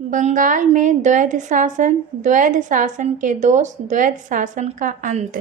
बंगाल में द्वैध शासन के दोष, द्वैध शासन का अंत।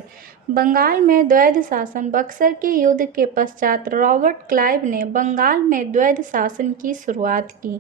बंगाल में द्वैध शासन। बक्सर के युद्ध के पश्चात रॉबर्ट क्लाइव ने बंगाल में द्वैध शासन की शुरुआत की,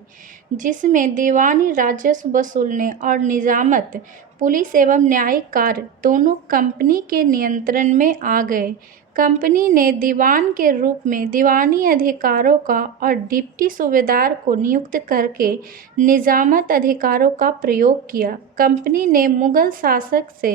जिसमें दीवानी राजस्व वसूलने और निजामत, पुलिस एवं न्यायिक कार्य दोनों कंपनी के नियंत्रण में आ गए। कंपनी ने दीवान के रूप में दीवानी अधिकारों का और डिप्टी सूबेदार को नियुक्त करके निजामत अधिकारों का प्रयोग किया। कंपनी ने मुगल शासक से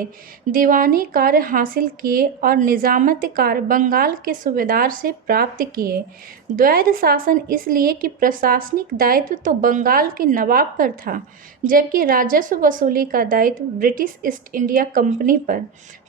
दीवानी कार्य हासिल किए और निजामत कार्य बंगाल के सूबेदार से प्राप्त किए। द्वैध शासन इसलिए कि प्रशासनिक दायित्व तो बंगाल के नवाब पर था, जबकि राजस्व वसूली का दायित्व ब्रिटिश ईस्ट इंडिया कंपनी पर।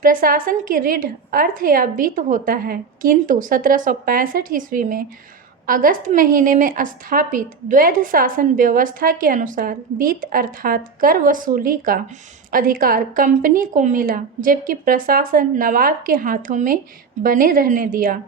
प्रशासन की रीढ़ अर्थ या वित्त होता है, किंतु 1765 ईस्वी में अगस्त महीने में स्थापित द्वैध शासन व्यवस्था के अनुसार वित्त अर्थात कर वसूली का अधिकार कंपनी को मिला, जबकि प्रशासन नवाब के हाथों में बने रहने दिया।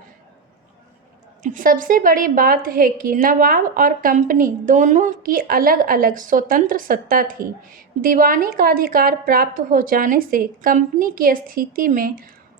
सबसे बड़ी बात है कि नवाब और कंपनी दोनों की अलग अलग स्वतंत्र सत्ता थी। दीवानी का अधिकार प्राप्त हो जाने से कंपनी की स्थिति में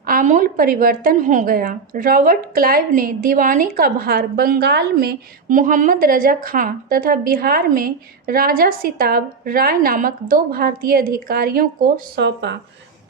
आमूल परिवर्तन हो गया। रॉबर्ट क्लाइव ने दीवानी का भार बंगाल में मोहम्मद रजा खां तथा बिहार में राजा सिताब राय नामक दो भारतीय अधिकारियों को सौंपा।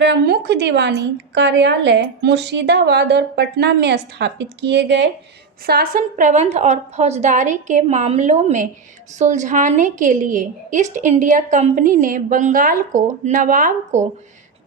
प्रमुख दीवानी कार्यालय मुर्शिदाबाद और पटना में स्थापित किए गए। शासन प्रबंध और फौजदारी के मामलों में सुलझाने के लिए ईस्ट इंडिया कंपनी ने बंगाल को नवाब को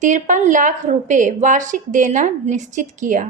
53 लाख रुपए वार्षिक देना निश्चित किया।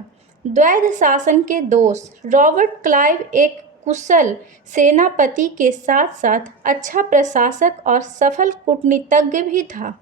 द्वैध शासन के दोष। रॉबर्ट क्लाइव एक कुशल सेनापति के साथ साथ अच्छा प्रशासक और सफल कूटनीतिज्ञ भी था।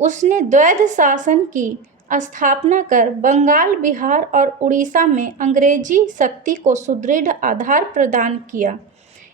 उसने द्वैध शासन की स्थापना कर बंगाल, बिहार और उड़ीसा में अंग्रेजी शक्ति को सुदृढ़ आधार प्रदान किया।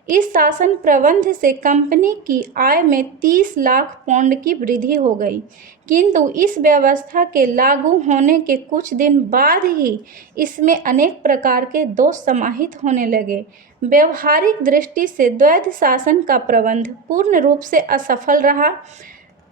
इस शासन प्रबंध से कंपनी की आय में 30 लाख पाउंड की वृद्धि हो गई, किंतु इस व्यवस्था के लागू होने के कुछ दिन बाद ही इसमें अनेक प्रकार के दोष समाहित होने लगे। व्यवहारिक दृष्टि से द्वैध शासन का प्रबंध पूर्ण रूप से असफल रहा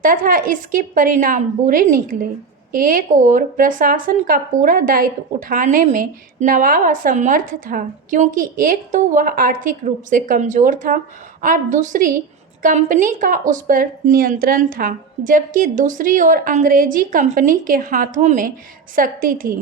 तथा इसके परिणाम बुरे निकले। एक ओर प्रशासन का पूरा दायित्व उठाने में नवाब असमर्थ था, क्योंकि एक तो वह आर्थिक रूप से कमज़ोर था और दूसरी कंपनी का उस पर नियंत्रण था, जबकि दूसरी ओर अंग्रेजी कंपनी के हाथों में शक्ति थी,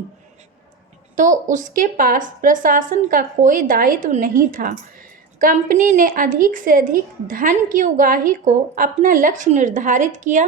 तो उसके पास प्रशासन का कोई दायित्व नहीं था। कंपनी ने अधिक से अधिक धन की उगाही को अपना लक्ष्य निर्धारित किया।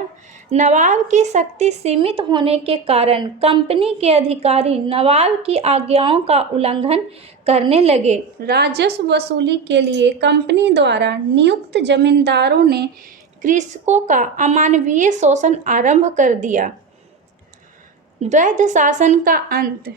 नवाब की शक्ति सीमित होने के कारण कंपनी के अधिकारी नवाब की आज्ञाओं का उल्लंघन करने लगे। राजस्व वसूली के लिए कंपनी द्वारा नियुक्त जमींदारों ने कृषकों का अमानवीय शोषण आरंभ कर दिया। द्वैध शासन का अंत।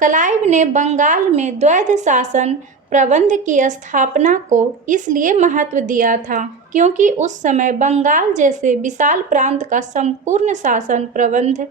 क्लाइव ने बंगाल में द्वैध शासन प्रबंध की स्थापना को इसलिए महत्व दिया था क्योंकि उस समय बंगाल जैसे विशाल प्रांत का संपूर्ण शासन प्रबंध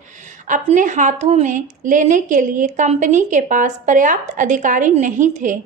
अपने हाथों में लेने के लिए कंपनी के पास पर्याप्त अधिकारी नहीं थे।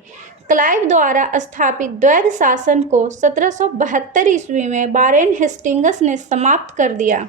क्लाइव द्वारा स्थापित द्वैध शासन को 1772 ईस्वी में वारेन हेस्टिंग्स ने समाप्त कर दिया।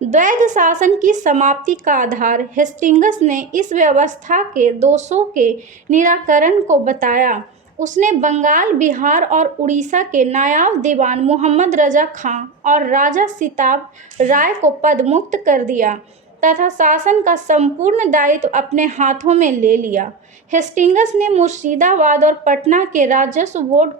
द्वैध शासन की समाप्ति का आधार हेस्टिंग्स ने इस व्यवस्था के दोषों के निराकरण को बताया। उसने बंगाल, बिहार और उड़ीसा के नायब दीवान मोहम्मद रजा खां और राजा सिताब राय को पदमुक्त कर दिया तथा शासन का संपूर्ण दायित्व अपने हाथों में ले लिया। हेस्टिंग्स ने मुर्शिदाबाद और पटना के राजस्व बोर्ड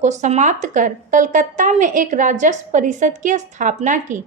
को समाप्त कर कलकत्ता में एक राजस्व परिषद की स्थापना की।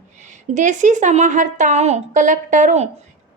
देसी समाहर्ताओं, कलेक्टरों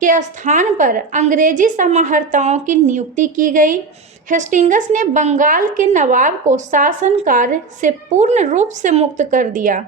के स्थान पर अंग्रेजी समाहर्ताओं की नियुक्ति की गई। हेस्टिंग्स ने बंगाल के नवाब को शासन कार्य से पूर्ण रूप से मुक्त कर दिया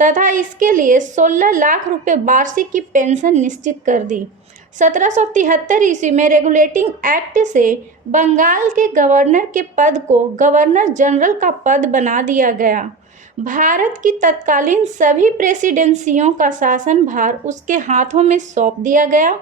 तथा इसके लिए 16 लाख रुपए वार्षिक की पेंशन निश्चित कर दी। 1773 ईस्वी में रेगुलेटिंग एक्ट से बंगाल के गवर्नर के पद को गवर्नर जनरल का पद बना दिया गया। भारत की तत्कालीन सभी प्रेसिडेंसियों का शासन भार उसके हाथों में सौंप दिया गया।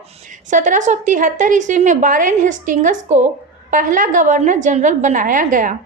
1773 ईस्वी में वारेन हेस्टिंग्स को पहला गवर्नर जनरल बनाया गया।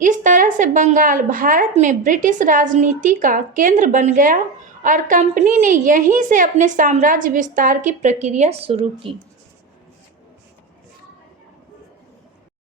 इस तरह से बंगाल भारत में ब्रिटिश राजनीति का केंद्र बन गया और कंपनी ने यहीं से अपने साम्राज्य विस्तार की प्रक्रिया शुरू की।